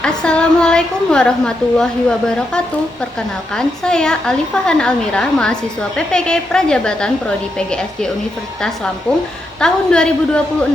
Assalamualaikum warahmatullahi wabarakatuh. Perkenalkan, saya Alifahan Almira, mahasiswa PPG Prajabatan Prodi PGSD Universitas Lampung tahun 2026.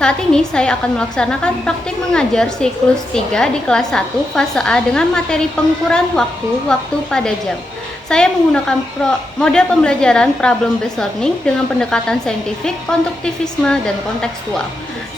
Saat ini saya akan melaksanakan praktik mengajar siklus 3 di kelas 1 fase A dengan materi pengukuran waktu pada jam. Saya menggunakan mode pembelajaran problem based learning dengan pendekatan saintifik, konduktivisme, dan kontekstual.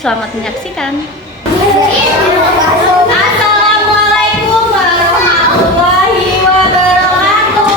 Selamat menyaksikan. Assalamualaikum warahmatullahi wabarakatuh.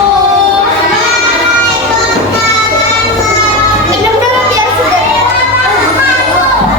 Minum dulu biar segar.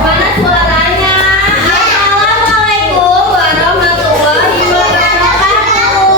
Mana suaranya? Assalamualaikum warahmatullahi wabarakatuh.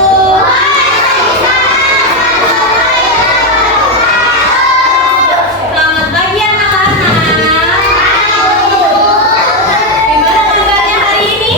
Selamat pagi anak-anak. Gimana kabarnya hari ini?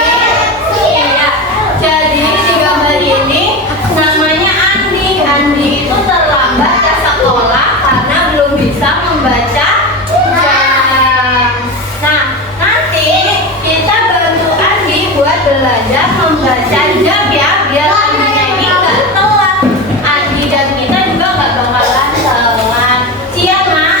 belajar membaca jam ya, biar Andinya ini nggak telat. Andi dan kita juga nggak bakalan telat. Siap, Mak?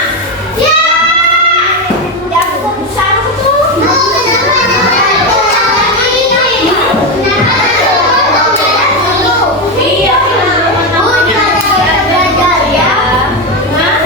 Ya. Jam besar tuh. Iya, namanya belajar ya. Nah,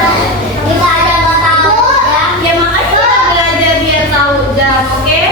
kita aja nggak tahu ya. Ya makanya kita belajar biar tahu jam, oke?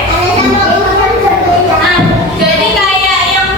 Nah, jadi kayak yang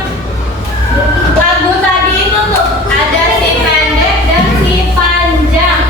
lagu tadi itu tuh ada si pendek dan si panjang.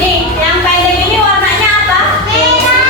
Nih, yang pendek ini warnanya apa? Merah.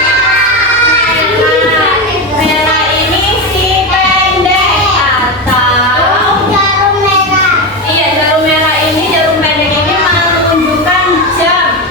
Merah ini si pendek atau jarum merah. Iya, jarum merah ini, jarum pendek ini menunjukkan jam.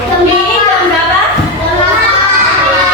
Ini jam berapa?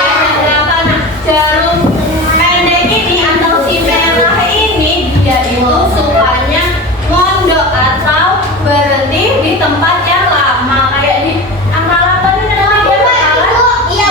Jam berapa? Nah, jarum pendek ini atau si merah ini dia itu sukanya mondok atau berhenti di tempat yang lama, kayak di angka 8 ini namanya dia bakalan. Iya,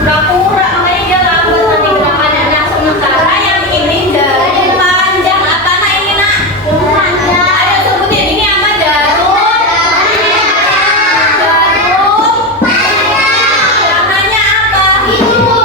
pura-pura makanya dia lambat nanti gerakannya. Nah, sementara yang ini jarum panjang. Apa nak ini, Nak? Ayo sebutin, ini apa? Jarum. Warnanya apa? Biru.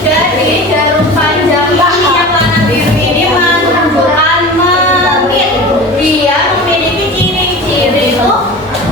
Jadi jarum panjang ini yang warna biru ini menunjukkan menit. Dia memiliki ciri-ciri itu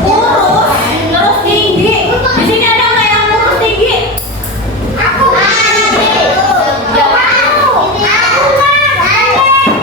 kurus, terus tinggi. Di sini ada nggak yang kurus tinggi?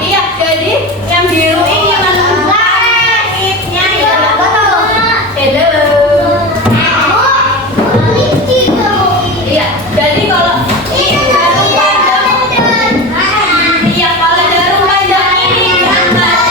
Iya, jadi yang biru ini menunjukkan menitnya ya. Iya, jadi kalau jarum panjang, iya kalau jarum panjang ini diangkat.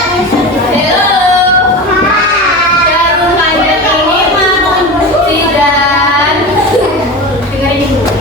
Jarum panjang ini menunjukkan dengerin dulu.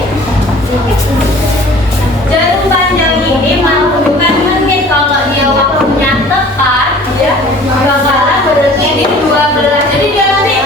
Jarum panjang ini menunjukkan menit. Kalau dia waktunya tepat, ya bakalan berhenti di 12. Jadi dia nanti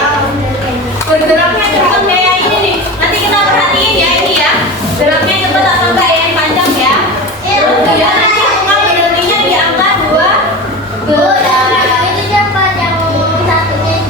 bergeraknya cepet kayak ini nih. Nanti kita perhatiin ya ini ya. Geraknya cepet atau enggak yang panjang ya. Terus dia nanti cuma berhentinya di angka 12.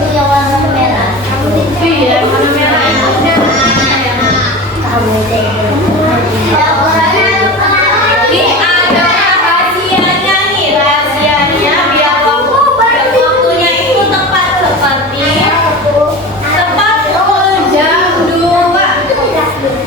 Iya, warna merah itu dia Ini ada rahasianya nih, rahasianya biar waktunya itu tepat seperti tepat pukul jam 2.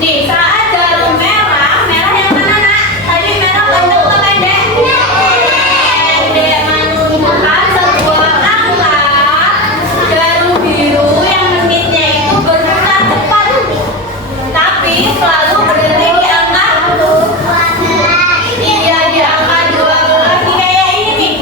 Nih, saat jarum merah, merah yang mana, Nak? Tadi merah panjang atau pendek? Pendek, menunjukkan sebuah angka. Jarum biru yang menitnya itu berputar cepat, tapi selalu berhenti di angka. Iya, di angka 12. Nih kayak ini nih.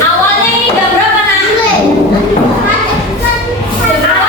Awalnya ini jam berapa, Nak? Jam berapa?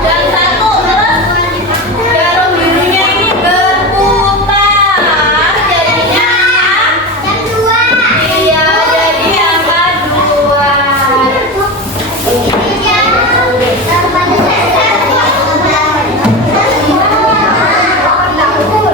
Jam 1. Terus jarum birunya ini berputar. Jadinya iya, jadi angka 2.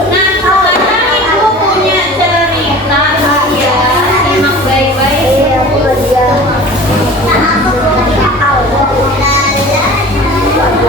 Nah, sekarang Ibu punya cerita ya. Simak baik-baik.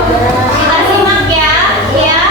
Kita simak ya, ya.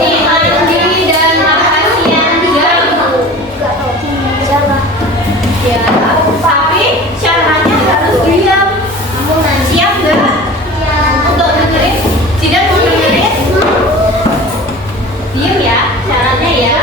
Nih, Andi dan rahasia jam. Ya, tapi syaratnya harus diam. Siap nggak? Untuk dengerin? Tidak mau dengerin? Diam ya, syaratnya ya.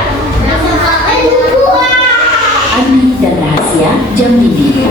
Andi dan rahasia jam dinding.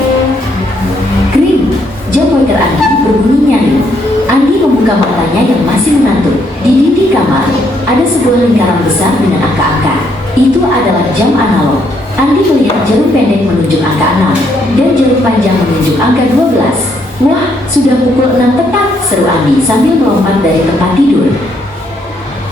Kering, jam pointer Andi berbunyi nyaring. Andi membuka matanya yang masih mengantuk. Di dinding kamar, ada sebuah lingkaran besar dengan angka-angka. Itu adalah jam analog. Andi melihat jarum pendek menunjuk angka 6 dan jarum panjang menunjuk angka 12. Wah, sudah pukul 6 tepat, seru Andi sambil melompat dari tempat tidur.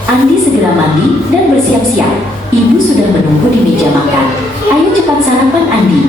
Andi segera mandi dan bersiap-siap. Ibu sudah menunggu di meja makan. Ayo cepat sarapan, Andi.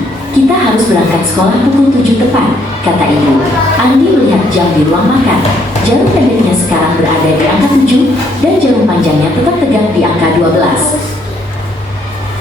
sekolah pukul 7 tepat, kata ibu. Andi melihat jam di ruang makan. Jarum pendeknya sekarang berada di angka 7 dan jarum panjangnya tetap tegak di angka 12.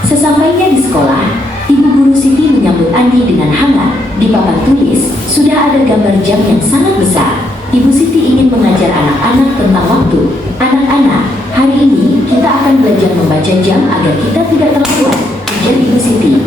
Sesampainya di sekolah, ibu guru Siti menyambut Andi dengan hangat. Di papan tulis, sudah ada gambar jam yang sangat besar. Ibu Siti ingin mengajar anak-anak tentang waktu. Anak-anak, hari ini kita akan belajar membaca jam agar kita tidak terlambat, ujar Ibu Siti.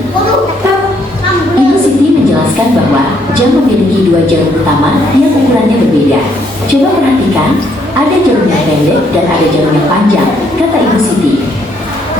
Ibu Siti menjelaskan bahwa jam memiliki 2 jarum utama yang ukurannya berbeda. Coba perhatikan, ada jarum yang pendek dan ada jarum yang panjang, kata Ibu Siti.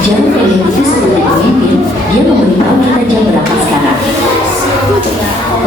Jarum pendek itu seperti pemimpin, dia memberitahu kita jam berapa sekarang.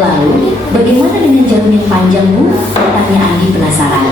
Lalu, bagaimana dengan jarum yang panjang, Bu? Tanya Andi penasaran.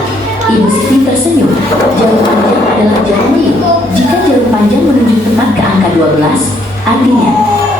Ibu Siti tersenyum. Jarum panjang adalah jarum menit. Jika jarum panjang menunjuk tepat ke angka 12, artinya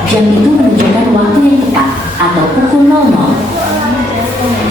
jam itu menunjukkan waktu yang tepat atau pukul 00.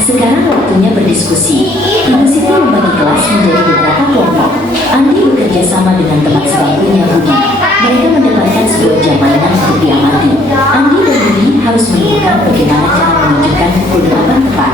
Sekarang waktunya berdiskusi. Ibu Siti membagi kelas menjadi beberapa kelompok. Andi bekerja sama dengan teman sebangkunya Budi. Mereka mendapatkan sebuah jam mainan untuk diamati. Andi dan Budi harus menemukan bagaimana cara menunjukkan pukul 8 tepat.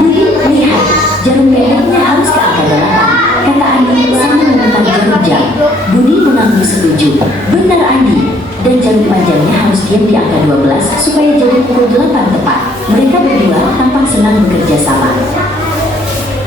Budi melihat jarum pendeknya harus ke angka 8, kata Andi sambil memutar jarum jam. Budi mengangguk setuju. Benar Andi. Dan jarum panjangnya harus diam di angka 12 supaya jarum pukul 8 tepat. Mereka berdua tampak senang bekerja sama.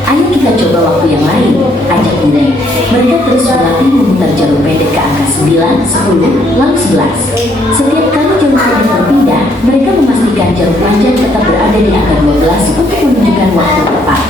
Ayo kita coba waktu yang lain, ajak Budi. Mereka terus berlatih memutar jarum pendek ke angka 9, 10, lalu 11. Setiap kali jarum pendek berpindah, mereka memastikan jarum panjang tetap berada di angka 12 untuk menunjukkan waktu tepat.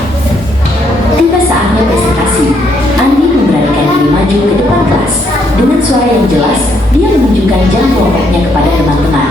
Tiba saatnya presentasi. Andi memberanikan diri maju ke depan kelas. Dengan suara yang jelas, dia menunjukkan jam kelompoknya kepada teman-teman.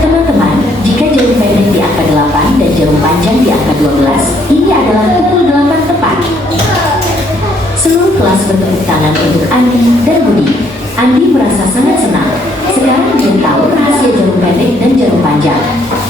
Teman-teman, jika jarum pendek di angka 8 dan jarum panjang di angka 12, ini adalah pukul 8 tepat. Seluruh kelas bertepuk tangan untuk Andi dan Budi. Andi merasa sangat senang. Sekarang dia tahu rahasia jarum pendek dan jarum panjang.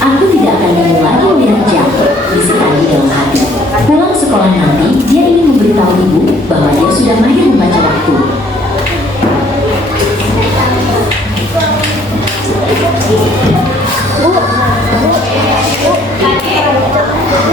Aku tidak akan bingung lagi melihat jam, bisik Andi dalam hati. Pulang sekolah nanti, dia ingin memberitahu ibu bahwa dia sudah mahir membaca waktu.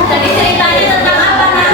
Tadi ceritanya tentang apa, Nak?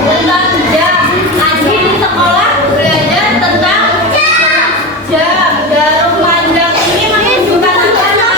Tentang jam. Andi di sekolah belajar tentang jam. Jarum panjang ini menunjukkan apa, Nak?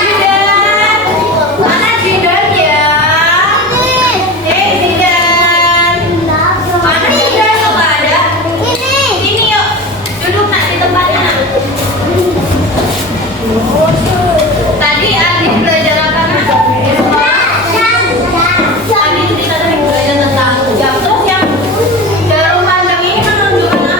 Jidan. Mana Jidan ya? Jidan. Mana Jidan? Kok nggak ada? Ini yuk. Duduk Nak di tempatnya, Nak. Tadi Andi belajar apa, Nak? Di sekolah?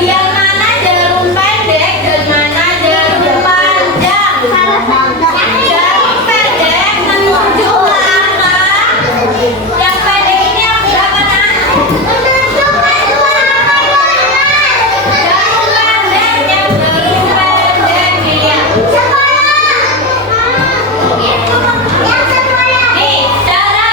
kalian